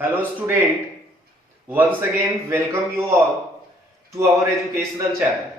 Hello student, once again welcome you all to our educational channel.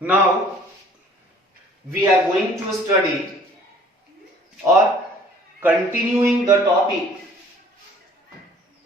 Now we are going to study or continuing the topic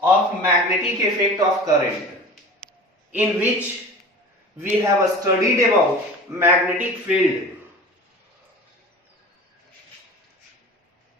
of magnetic effect of current, in which we have studied about magnetic field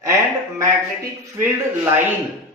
and magnetic field line,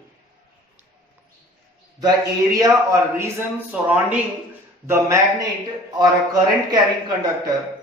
the area or region surrounding the magnet or a current carrying conductor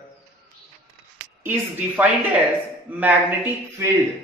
is defined as magnetic field,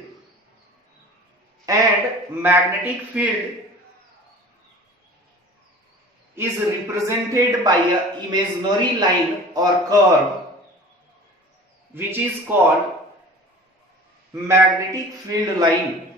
and magnetic field is represented by an imaginary line or curve which is called magnetic field line.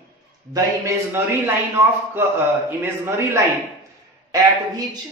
The imaginary line at which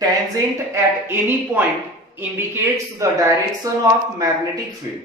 tangent at any point indicates the direction of magnetic field.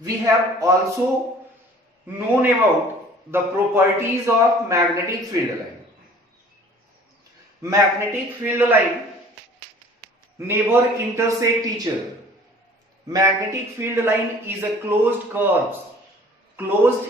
We have also known about the properties of magnetic field line. Magnetic field line never intersect each other. Magnetic field line is a closed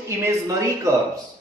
imaginary curves.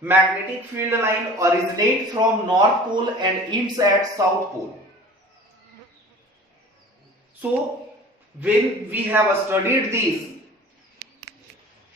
Magnetic field line originates from North Pole and ends at South Pole. So when we have studied these,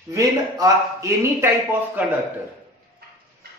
when any type of conductor,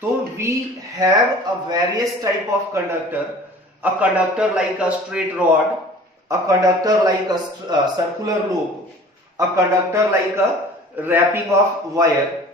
so we have a various type of conductor, a conductor like a straight rod, a conductor like a circular loop, a conductor like a wrapping of wire.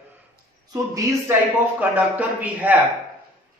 So these type of conductor we have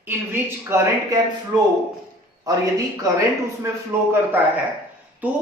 in which current can flow, और यदि current उसमें flow करता है तो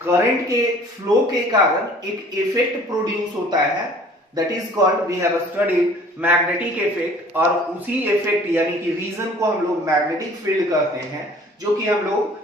current के flow के कारण एक इफेक्ट प्रोड्यूस होता है, that is called, we have studied magnetic effect, और उसी इफेक्ट यानी कि रीजन को हम लोग मैग्नेटिक फील्ड कहते हैं, जो कि हम लोग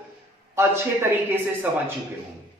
अच्छे तरीके से समझ चुके होंगे.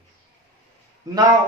Now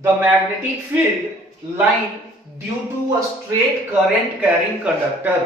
the magnetic field line due to a straight current carrying conductor.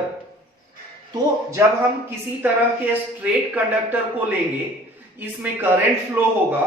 तो जब हम किसी तरह के स्ट्रेट कंडक्टर को लेंगे, इसमें करंट फ्लो होगा,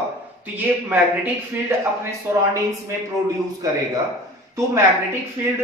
तो ये मैग्नेटिक फील्ड अपने सराउंडिंग्स में प्रोड्यूस करेगा. तो मैग्नेटिक फील्ड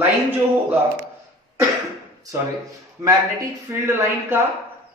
लाइन जो होगा मैग्नेटिक फील्ड लाइन का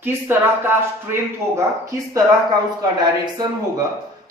किस तरह का स्ट्रेंथ होगा, किस तरह का उसका डायरेक्शन होगा,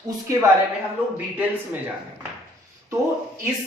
उसके बारे में हम लोग डिटेल्स में जानेंगे. तो इस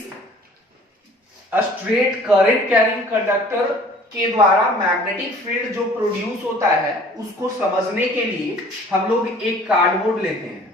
स्ट्रेट करंट कैरिंग कंडक्टर के द्वारा मैग्नेटिक फील्ड जो प्रोड्यूस होता है उसको समझने के लिए हम लोग एक कार्डबोर्ड लेते हैं.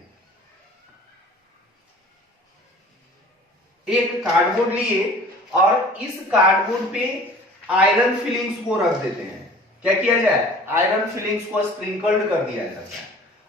एक कार्डबोर्ड लिए और इस कार्डबोर्ड पे आयरन फिलिंग्स को रख देते हैं. क्या किया जाए? आयरन फिलिंग्स को स्प्रिंकल्ड कर दिया जाता है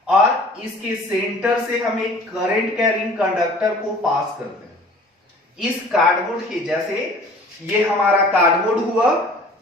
और इसके सेंटर से हम एक करंट कैरिंग कंडक्टर को पास करते हैं. इस कार्डबोर्ड के, जैसे ये हमारा कार्डबोर्ड हुआ,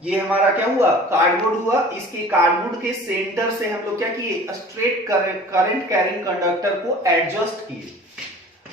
ये हमारा क्या हुआ? कार्डबोर्ड हुआ. इसके कार्डबोर्ड के सेंटर से हम लोग क्या किए? स्ट्रेट करंट कैरिंग कंडक्टर को एडजस्ट किए.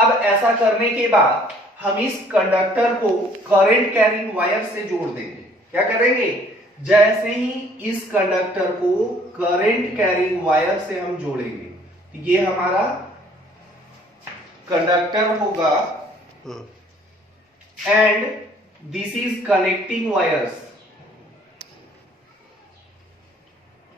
अब ऐसा करने के बाद हम इस कंडक्टर को करंट कैरिंग वायर से जोड़ देंगे. क्या करेंगे? जैसे ही इस कंडक्टर को करंट कैरिंग वायर से हम जोड़ेंगे, ये हमारा कंडक्टर होगा and this is connecting wires.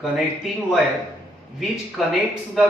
Connecting wire which connects the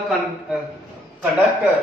conductor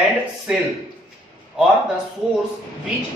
and cell or the source, which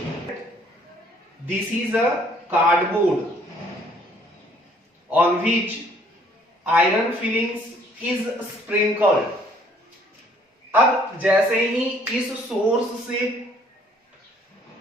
this is a cardboard on which iron fillings is sprinkled. अब जैसे ही इस source से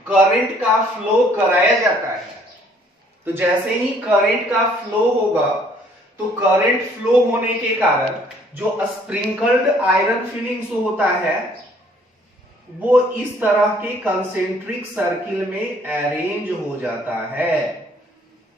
करंट का फ्लो कराया जाता है, तो जैसे ही करंट का फ्लो होगा तो करंट फ्लो होने के कारण जो स्प्रिंकल्ड आयरन फिलिंग्स होता है वो इस तरह के कंसेंट्रिक सर्किल में अरेंज हो जाता है.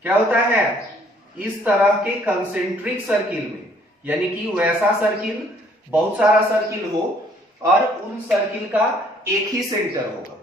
क्या होता है? इस तरह के कंसेंट्रिक सर्किल में, यानी कि वैसा सर्किल, बहुत सारा सर्किल हो और उन सर्किल का एक ही सेंटर होगा.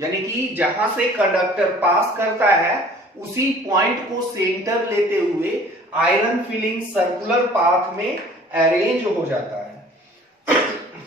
यानी कि जहां से कंडक्टर पास करता है उसी पॉइंट को सेंटर लेते हुए आयरन फिलिंग सर्कुलर पाथ में अरेंज हो जाता है।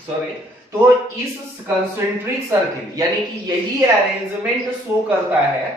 सॉरी, तो इस कंसेंट्रिक सर्किल यानी कि यही अरेंजमेंट शो करता है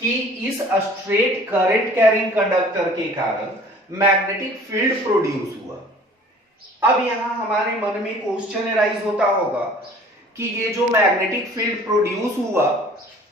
कि इस स्ट्रेट करंट कैरिंग कंडक्टर के कारण मैग्नेटिक फील्ड प्रोड्यूस हुआ। अब यहां हमारे मन में क्वेश्चन अराइज होता होगा कि ये जो मैग्नेटिक फील्ड प्रोड्यूस हुआ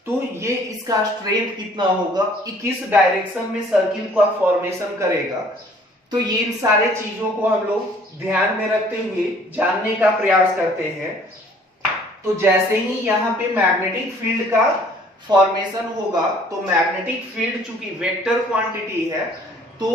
तो ये इसका स्ट्रेंथ कितना होगा, किस डायरेक्शन में सर्किल का फॉर्मेशन करेगा। तो ये इन सारे चीजों को हम लोग ध्यान में रखते हुए जानने का प्रयास करते हैं। तो जैसे ही यहाँ पे मैग्नेटिक फील्ड का फॉर्मेशन होगा तो मैग्नेटिक फील्ड चूंकि वेक्टर क्वांटिटी है तो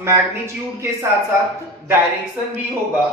मैग्नीट्यूड के साथ साथ डायरेक्शन भी होगा।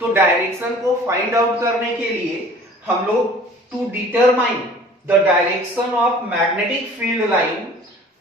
तो डायरेक्शन को फाइंड आउट करने के लिए हम लोग to determine the direction of magnetic field line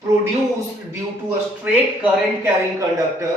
produced due to a straight current carrying conductor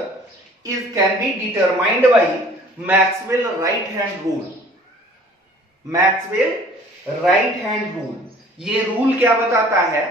can be determined by Maxwell right hand rule. Maxwell right hand rule, ये rule क्या बताता है?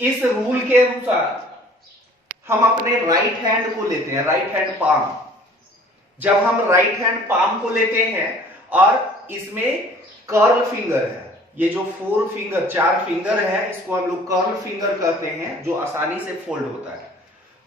इस रूल के अनुसार हम अपने राइट हैंड को लेते हैं, राइट हैंड पाम। जब हम राइट हैंड पाम को लेते हैं और इसमें कर्ल फिंगर है, ये जो चार फिंगर है इसको हम लोग कर्ल फिंगर कहते हैं जो आसानी से फोल्ड होता है,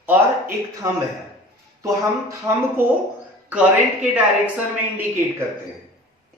और एक थंब है। तो हम थंब को करंट के डायरेक्शन में इंडिकेट करते हैं।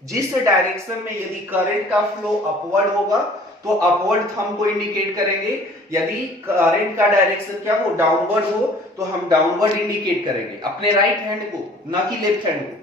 जिस डायरेक्शन में यदि करंट का फ्लो अपवर्ड होगा तो अपवर्ड थंब को इंडिकेट करेंगे, यदि करंट का डायरेक्शन क्या हो, डाउनवर्ड हो, तो हम डाउनवर्ड इंडिकेट करेंगे अपने राइट हैंड को, ना कि लेफ्ट हैंड को।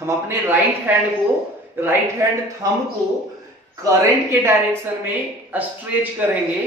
हम अपने राइट हैंड थंब को करंट के डायरेक्शन में स्ट्रेच करेंगे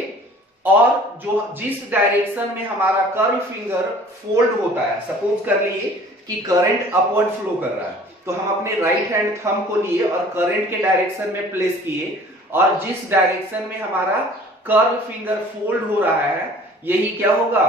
और जो जिस डायरेक्शन में हमारा कर्ल फिंगर फोल्ड होता है, सपोज कर लिए कि करंट अपवर्ड फ्लो कर रहा है, तो हम अपने राइट हैंड थंब को लिए और करंट के डायरेक्शन में प्लेस किए, और जिस डायरेक्शन में हमारा कर्ल फिंगर फोल्ड हो रहा है यही क्या होगा,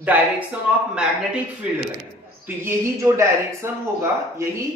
direction of magnetic field line. तो यही जो डायरेक्शन होगा यही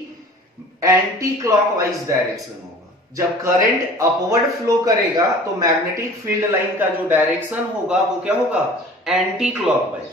एंटी क्लॉकवाइज डायरेक्शन होगा। जब करंट अपवर्ड फ्लो करेगा तो मैग्नेटिक फील्ड लाइन का जो डायरेक्शन होगा वो क्या होगा, एंटी क्लॉकवाइज।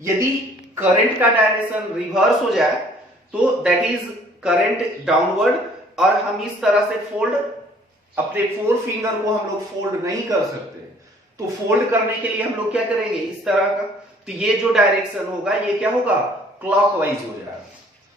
यदि करंट का डायरेक्शन रिवर्स हो जाए तो दैट इज करंट डाउनवर्ड, और हम इस तरह से फोल्ड अपने फोर फिंगर को हम लोग फोल्ड नहीं कर सकते। तो फोल्ड करने के लिए हम लोग क्या करेंगे, इस तरह का। तो ये जो डायरेक्शन होगा ये क्या होगा, क्लॉकवाइज हो जाएगा।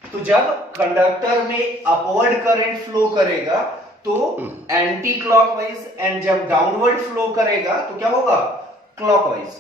तो जब कंडक्टर में अपवर्ड करंट फ्लो करेगा तो एंटी क्लॉकवाइज, एंड जब डाउनवर्ड फ्लो करेगा तो क्या होगा, क्लॉकवाइज।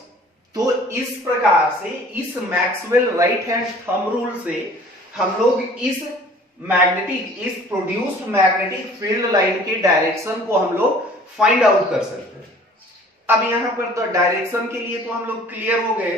तो इस प्रकार से इस Maxwell right hand thumb rule से हम लोग इस प्रोड्यूस्ड मैग्नेटिक फील्ड लाइन के डायरेक्शन को हम लोग फाइंड आउट कर सकते हैं। अब यहां पर तो डायरेक्शन के लिए तो हम लोग क्लियर हो गए।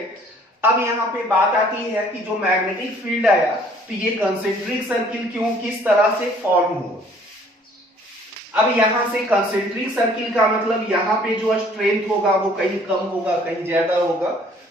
अब यहां पे बात आती है कि जो मैग्नेटिक फील्ड आया तो ये कंसेंट्रिक सर्किल किस तरह से फॉर्म हुआ। अब यहां से कंसेंट्रिक सर्किल का मतलब यहां पे जो स्ट्रेंथ होगा वो कहीं कम होगा कहीं ज्यादा होगा।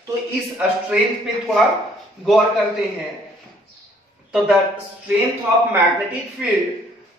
तो इस स्ट्रेंथ पे थोड़ा गौर करते हैं। तो the strength of magnetic field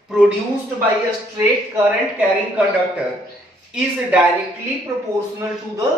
produced by a straight current carrying conductor is directly proportional to the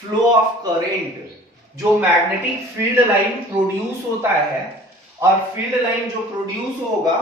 flow of current. जो मैग्नेटिक फील्ड लाइन प्रोड्यूस होता है और फील्ड लाइन जो प्रोड्यूस होगा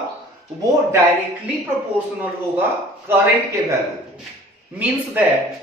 वो डायरेक्टली प्रोपोर्शनल होगा करंट के वैल्यू। मींस दैट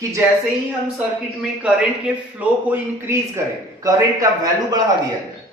कि जैसे ही हम सर्किट में करंट के फ्लो को इंक्रीज करेंगे, करंट का वैल्यू बढ़ा दिया जाए,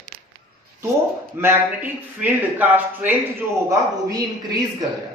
तो मैग्नेटिक फील्ड का स्ट्रेंथ जो होगा वो भी इंक्रीज कर जाएगा।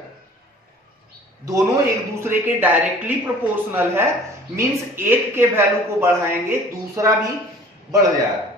दोनों एक दूसरे के डायरेक्टली प्रोपोर्शनल है। मींस एक के वैल्यू को बढ़ाएंगे दूसरा भी बढ़ जाएगा।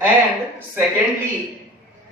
And secondly,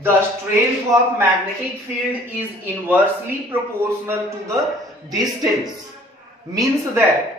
the strength of magnetic field is inversely proportional to the distance. Means that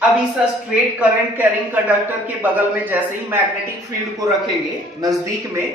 अब इस स्ट्रेट करंट कैरिंग कंडक्टर के बगल में जैसे ही मैग्नेटिक फील्ड को रखेंगे नजदीक में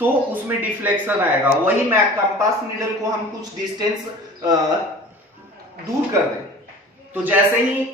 तो उसमें डिफ्लेक्शन आएगा। वही कंपास नीडल को हम कुछ डिस्टेंस दूर कर दें तो जैसे ही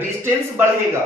डिस्टेंस बढ़ेगा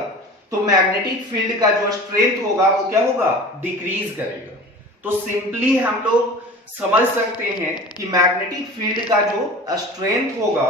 तो मैग्नेटिक फील्ड का जो स्ट्रेंथ होगा वो क्या होगा, डिक्रीज करेगा। तो सिंपली हम लोग समझ सकते हैं कि मैग्नेटिक फील्ड का जो स्ट्रेंथ होगा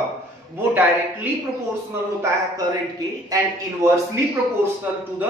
वो डायरेक्टली प्रोपोर्शनल होता है करंट के and inversely proportional to the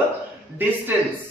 distance.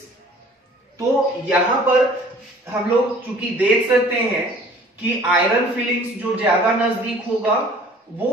तो यहां पर हम लोग चूंकि देख सकते हैं कि आयरन फिलिंग्स जो ज्यादा नजदीक होगा वो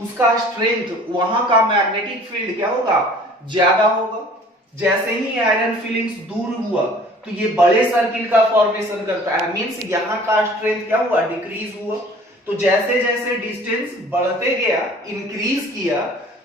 उसका स्ट्रेंथ, वहां का मैग्नेटिक फील्ड क्या होगा, ज्यादा होगा। जैसे ही आयरन फिलिंग्स दूर हुआ तो ये बड़े सर्किल का फॉर्मेशन करता है, मींस यहां का स्ट्रेंथ क्या हुआ, डिक्रीज हुआ। तो जैसे जैसे डिस्टेंस बढ़ते गया, इंक्रीज किया,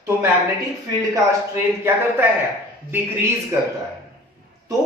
तो मैग्नेटिक फील्ड का स्ट्रेंथ क्या करता है, डिक्रीज करता है। तो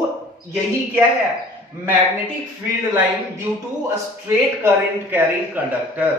यही क्या है, magnetic field line due to a straight current carrying conductor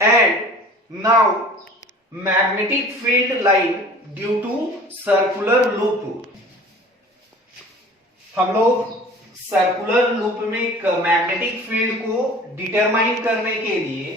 and now magnetic field line due to circular loop. हम लोग सर्कुलर लूप में मैग्नेटिक फील्ड को डिटरमाइन करने के लिए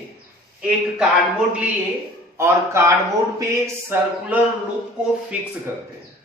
एक कार्डबोर्ड लिए और कार्डबोर्ड पे सर्कुलर लूप को फिक्स करते हैं।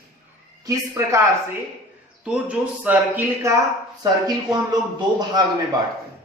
किस प्रकार से, तो जो सर्किल को हम लोग दो भाग में बांटते हैं।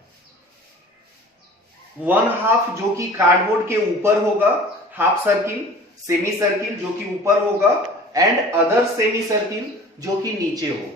वन हाफ जो कि कार्डबोर्ड के ऊपर होगा, हाफ सर्किल, सेमी सर्किल जो कि ऊपर होगा, एंड अदर सेमी सर्किल जो कि नीचे होगा।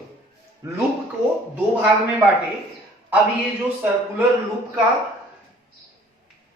लूप को दो भाग में बांटे। अब ये जो सर्कुलर लूप का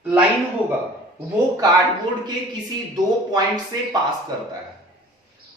लाइन होगा वो कार्डबोर्ड के किसी दो पॉइंट से पास करता है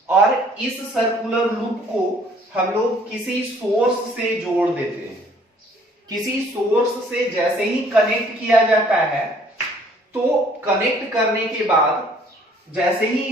और इस सर्कुलर लूप को हम लोग किसी सोर्स से जोड़ देते हैं। किसी सोर्स से जैसे ही कनेक्ट किया जाता है तो कनेक्ट करने के बाद जैसे ही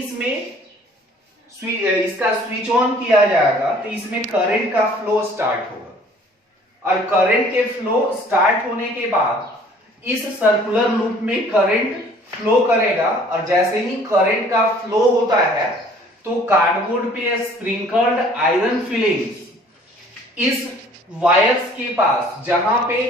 इसका स्विच ऑन किया जाएगा तो इसमें करंट का फ्लो स्टार्ट होगा और करंट के फ्लो स्टार्ट होने के बाद इस सर्कुलर लूप में करंट फ्लो करेगा और जैसे ही करंट का फ्लो होता है तो कार्डबोर्ड पे स्प्रिंकल्ड आयरन फिलिंग्स इस वायर्स के पास, जहां पे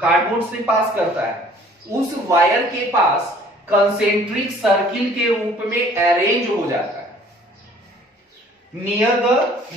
कार्डबोर्ड से पास करता है, उस वायर के पास कंसेंट्रिक सर्किल के रूप में अरेंज हो जाता है। नियर द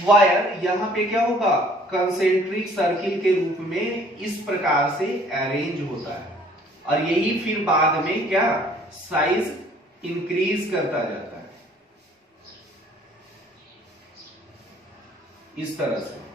वायर यहां पे क्या होगा, कंसेंट्रिक सर्किल के रूप में इस प्रकार से अरेंज होता है और यही फिर बाद में क्या साइज इंक्रीज करता जाता है इस तरह से।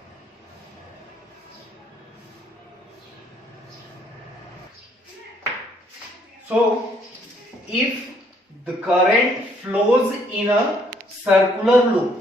So if the current flows in a circular loop,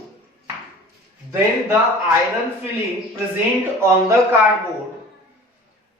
then the iron filling present on the cardboard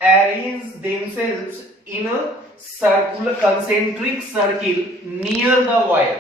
arrange themselves in a circular concentric circle near the wire.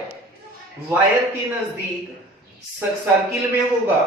Wire के नजदीक सर्किल में होगा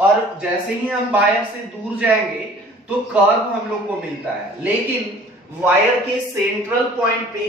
और जैसे ही हम वायर से दूर जाएंगे तो कर्व हम लोग को मिलता है, लेकिन वायर के सेंट्रल पॉइंट पे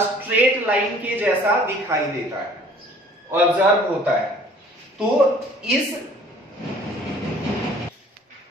स्ट्रेट लाइन के जैसा दिखाई देता है, ऑब्जर्व होता है। तो इस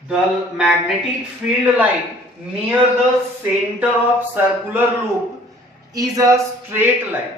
the magnetic field line near the center of circular loop is a straight line,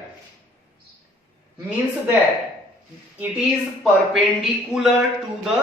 means that it is perpendicular to the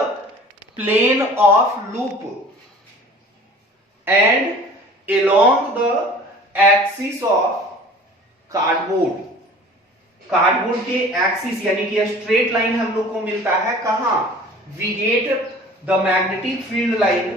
plane of loop and along the axis of cardboard. Cardboard के axis यानी कि straight line हम लोग को मिलता है कहां, we get the magnetic field line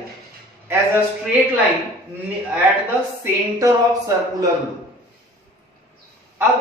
as a straight line at the center of circular loop। अब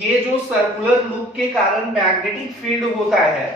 ये जो सर्कुलर लूप के कारण मैग्नेटिक फील्ड होता है,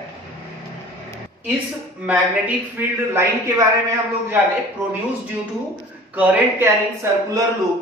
इस मैग्नेटिक फील्ड लाइन के बारे में हम लोग जाने, produce due to current carrying circular loop.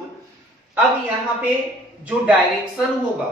अब यहां पे जो डायरेक्शन होगा,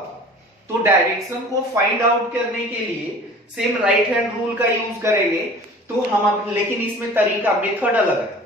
तो डायरेक्शन को फाइंड आउट करने के लिए सेम राइट हैंड रूल का यूज करेंगे। तो हम, लेकिन इसमें तरीका, मेथड अलग है।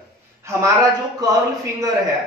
हमारा जो कर्ल फिंगर है,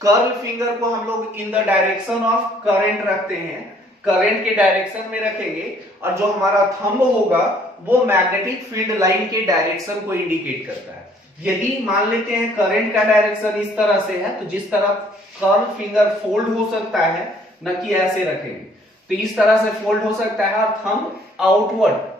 कर्ल फिंगर को हम लोग in the direction of current रखते हैं, करंट के डायरेक्शन में रखेंगे और जो हमारा थंब होगा वो मैग्नेटिक फील्ड लाइन के डायरेक्शन को इंडिकेट करता है। यदि मान लेते हैं करंट का डायरेक्शन इस तरह से है तो जिस तरह कर्ल फिंगर फोल्ड हो सकता है, न कि ऐसे रखेंगे, तो इस तरह से फोल्ड हो सकता है और thumb outward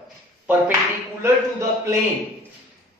perpendicular to the plane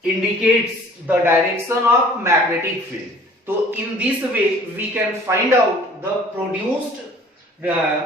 indicates the direction of magnetic field। तो in this way we can find out the produced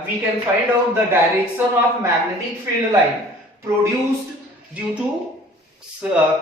we can find out the direction of magnetic field line produced due to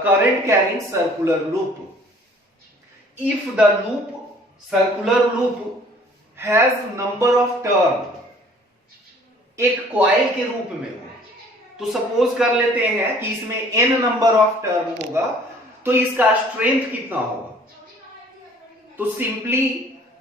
current carrying circular loop. If the circular loop has number of turn, एक coil के रूप में हो, तो suppose कर लेते हैं कि इसमें n नंबर ऑफ टर्न होगा, तो इसका स्ट्रेंथ कितना होगा? तो simply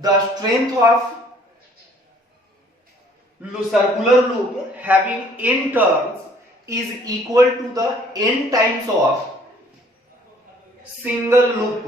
the strength of circular loop having n turns is equal to the n times of single loop.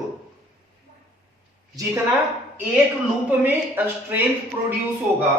जितना एक लूप में स्ट्रेंथ प्रोड्यूस होगा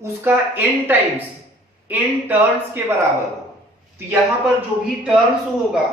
उसका n टाइम्स n टर्न्स के बराबर होगा। तो यहां पर जो भी टर्न्स होगा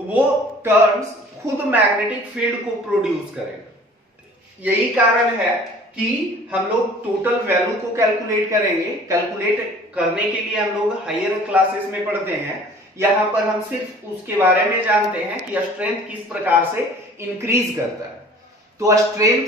वो टर्न्स खुद मैग्नेटिक फील्ड को प्रोड्यूस करेगा। यही कारण है कि हम लोग टोटल वैल्यू को कैलकुलेट करेंगे। कैलकुलेट करने के लिए हम लोग हायर क्लासेस में पढ़ते हैं, यहां पर हम सिर्फ उसके बारे में जानते हैं कि स्ट्रेंथ किस प्रकार से इंक्रीज करता है। तो स्ट्रेंथ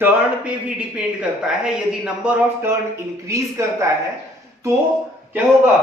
टर्न पे भी डिपेंड करता है। यदि नंबर ऑफ टर्न इंक्रीज करता है तो क्या होगा?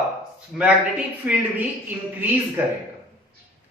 मैग्नेटिक फील्ड भी इंक्रीज करेगा।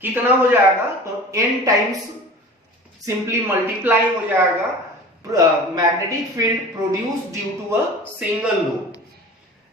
कितना हो जाएगा? तो n टाइम्स सिंपली मल्टीप्लाई हो जाएगा magnetic field produced due to a single loop,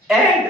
and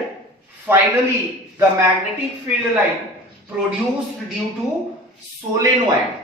finally the magnetic field line produced due to solenoid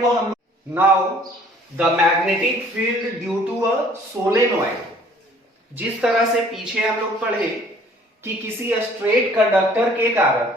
को हम now the magnetic field due to a solenoid, जिस तरह से पीछे हम लोग पढ़े कि किसी स्ट्रेट कंडक्टर के कारण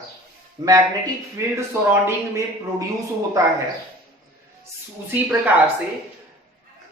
मैग्नेटिक फील्ड सराउंडिंग में प्रोड्यूस होता है, उसी प्रकार से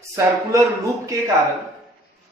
सर्कुलर लूप के कारण,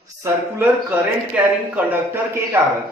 सर्कुलर करंट कैरिंग कंडक्टर के कारण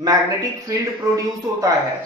मैग्नेटिक फील्ड प्रोड्यूस होता है।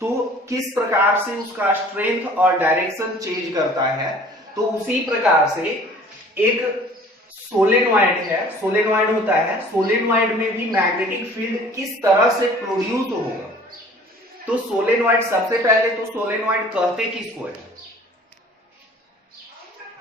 तो किस प्रकार से उसका स्ट्रेंथ और डायरेक्शन चेंज करता है, तो उसी प्रकार से एक सोलेनॉइड है, सोलेनॉइड होता है, सोलेनॉइड में भी मैग्नेटिक फील्ड किस तरह से प्रोड्यूस होगा। तो सोलेनॉइड, सबसे पहले तो सोलेनॉइड कहते किसको है?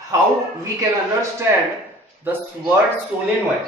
How we can understand the word solenoid?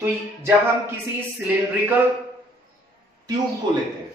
तो जब हम किसी सिलिंड्रिकल ट्यूब को लेते हैं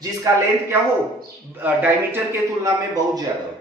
जिसका लेंथ क्या हो, डायमीटर के तुलना में बहुत ज्यादा हो,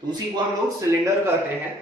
तो उसी को हम लोग सिलेंडर कहते हैं।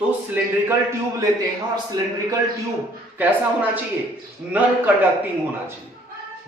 तो सिलिंड्रिकल ट्यूब लेते हैं और सिलिंड्रिकल ट्यूब कैसा होना चाहिए? नॉन कंडक्टिंग होना चाहिए,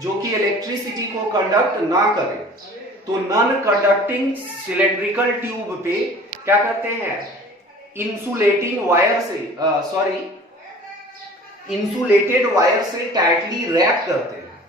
जो कि इलेक्ट्रिसिटी को कंडक्ट ना करे। तो नॉन कंडक्टिंग सिलिंड्रिकल ट्यूब पे क्या करते हैं? इंसुलेटिंग वायर से इंसुलेटेड वायर से टाइटली रैप करते हैं,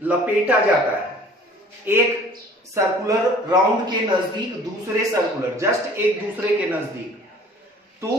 लपेटा जाता है एक सर्कुलर राउंड के नजदीक, दूसरे सर्कुलर जस्ट एक दूसरे के नजदीक। तो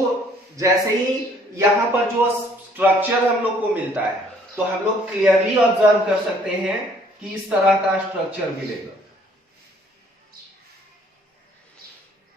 जैसे ही यहां पर जो स्ट्रक्चर हम लोग को मिलता है तो हम लोग क्लियरली ऑब्जर्व कर सकते हैं कि इस तरह का स्ट्रक्चर मिलेगा।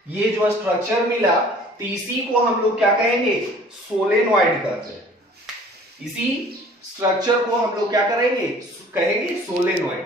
ये जो स्ट्रक्चर मिला तो इसी को हम लोग क्या कहेंगे? सोलेनॉइड कहते हैं। इसी स्ट्रक्चर को हम लोग क्या कहेंगे? सोलेनॉइड।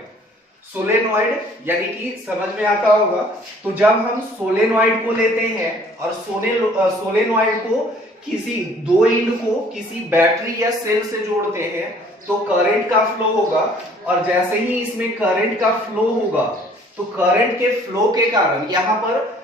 सोलेनॉइड यानी कि समझ में आता होगा। तो जब हम सोलेनॉइड को लेते हैं और सोलेनॉइड को किसी दो एंड को किसी बैटरी या सेल से जोड़ते हैं तो करंट का फ्लो होगा, और जैसे ही इसमें करंट का फ्लो होगा तो करंट के फ्लो के कारण यहाँ पर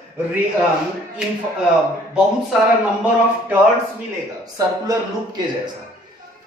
बहुत सारा नंबर ऑफ टर्न्स मिलेगा सर्कुलर लूप के जैसा।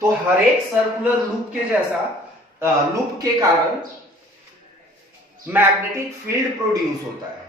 तो हर एक सर्कुलर लूप के जैसा लूप के कारण मैग्नेटिक फील्ड प्रोड्यूस होता है।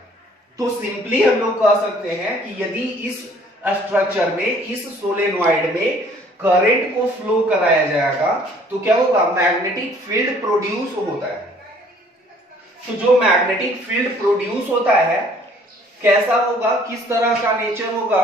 तो सिंपली हम लोग कह सकते हैं कि यदि इस स्ट्रक्चर में, इस सोलेनॉइड में करंट को फ्लो कराया जाएगा तो क्या होगा? मैग्नेटिक फील्ड प्रोड्यूस होता है। तो जो मैग्नेटिक फील्ड प्रोड्यूस होता है कैसा होगा, किस तरह का नेचर होगा,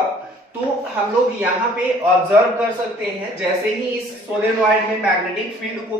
तो हम लोग यहाँ पे ऑब्जर्व कर सकते हैं। जैसे ही इस सोलेनॉइड में मैग्नेटिक फील्ड को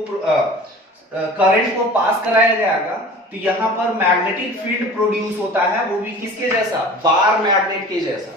करंट को पास कराया जाएगा तो यहाँ पर मैग्नेटिक फील्ड प्रोड्यूस होता है, वो भी किसके जैसा? बार मैग्नेट के जैसा।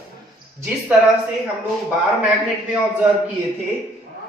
जिस तरह से हम लोग बार मैग्नेट में ऑब्जर्व किए थे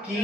कि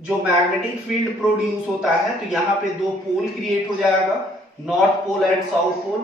जो मैग्नेटिक फील्ड प्रोड्यूस होता है तो यहाँ पे दो पोल क्रिएट हो जाएगा, north pole and south pole.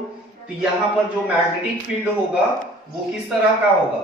तो यहां पर जो मैग्नेटिक फील्ड होगा वो किस तरह का होगा,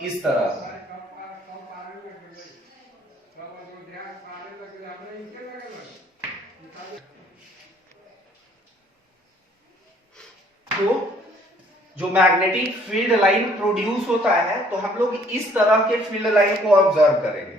इस तरह का। तो जो मैग्नेटिक फील्ड लाइन प्रोड्यूस होता है तो हम लोग इस तरह के फील्ड लाइन को ऑब्जर्व करेंगे।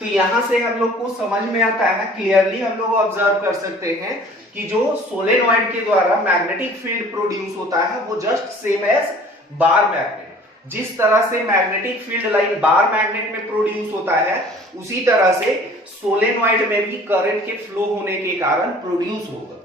तो यहां से हम लोग को समझ में आता है, क्लियरली हम लोग ऑब्जर्व कर सकते हैं कि जो सोलेनॉइड के द्वारा मैग्नेटिक फील्ड प्रोड्यूस होता है वो just same as bar magnet. जिस तरह से magnetic field line bar magnet में प्रोड्यूस होता है उसी तरह से सोलेनॉइड में भी करंट के फ्लो होने के कारण प्रोड्यूस होगा।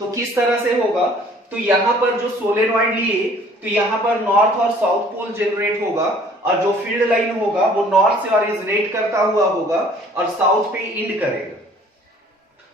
तो किस तरह से होगा, तो यहां पर जो सोलेनॉइड लिए तो यहां पर नॉर्थ और साउथ पोल जनरेट होगा और जो फील्ड लाइन होगा वो नॉर्थ से ओरिजिनेट करता हुआ होगा और साउथ पे एंड करेगा।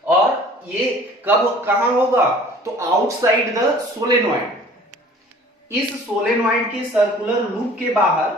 और ये कब कहां होगा, तो आउटसाइड द सोलेनॉइड। इस सोलेनॉइड के सर्कुलर लूप के बाहर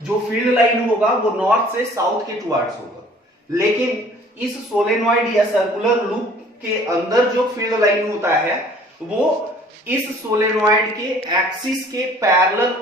जो फील्ड लाइन होगा वो नॉर्थ से साउथ के टुवर्ड्स होगा, लेकिन इस सोलेनॉइड या सर्कुलर लूप के अंदर जो फील्ड लाइन होता है वो इस सोलेनॉइड के एक्सिस के पैरेलल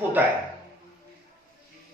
होता है,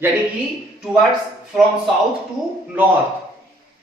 यानी कि towards from south to north,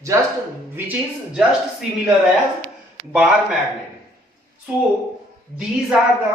just which is just similar as bar magnet. So these are the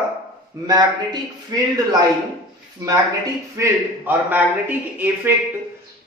magnetic field line, magnetic field और magnetic effect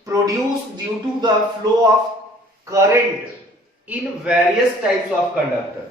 produce due to the flow of current in various types of conductor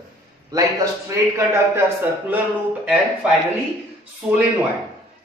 like a straight conductor, circular loop and finally solenoid।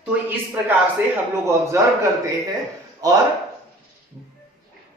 तो इस प्रकार से हम लोग observe करते हैं और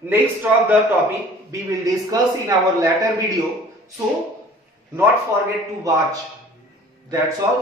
next of the topic we will discuss in our later video, so not forget to watch। That's all।